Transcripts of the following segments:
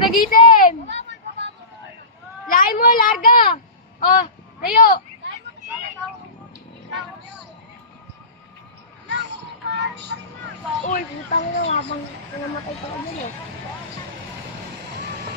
Nagitin! Lain mo, larga! Oh, layo! Uy, butang na habang namatay ko na eh.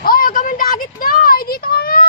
Oy, huwag ka man dagit na! Ay, dito ka nga!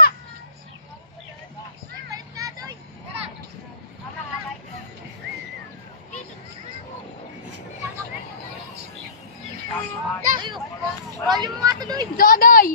Rolling mo nga ito, Doy! Dodoy!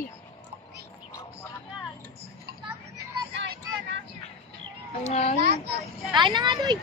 Kain na nga, Doy!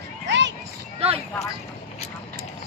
Doy!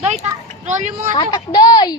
Doy, rolling mo nga ito! Tatak, Doy!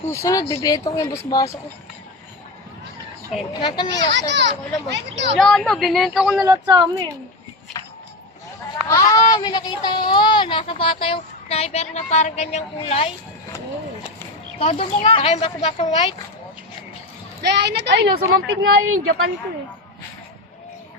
Susunod, bibetong yung basbasa ko. Natan nila sa ulam mo. Wala na, binenta ko na lahat sa amin. May nakita ko. Nasa bata yung sniper na parang ganyang kulay. Todo mo nga. Saka yung basa-basang white. Ay, na Ay, no, sumampit nga yun. Japan to eh.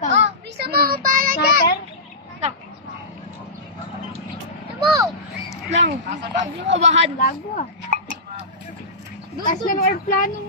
Oh, bisa mo ako pala dyan. Lang. Mo! Lang. Hindi ko bahan. Lago ah. Taas na ng airplano.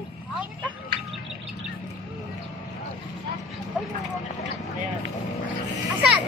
Asan?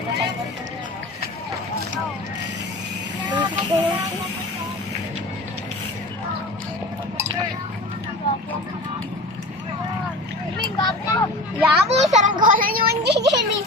Yamo, saranggolan yung gigil eh.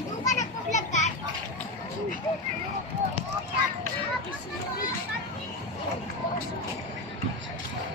Ito ka nagpa-vlog ka?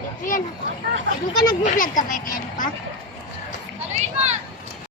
Ito yan. Ito ka nag-vlog ka ba? Kaya pa?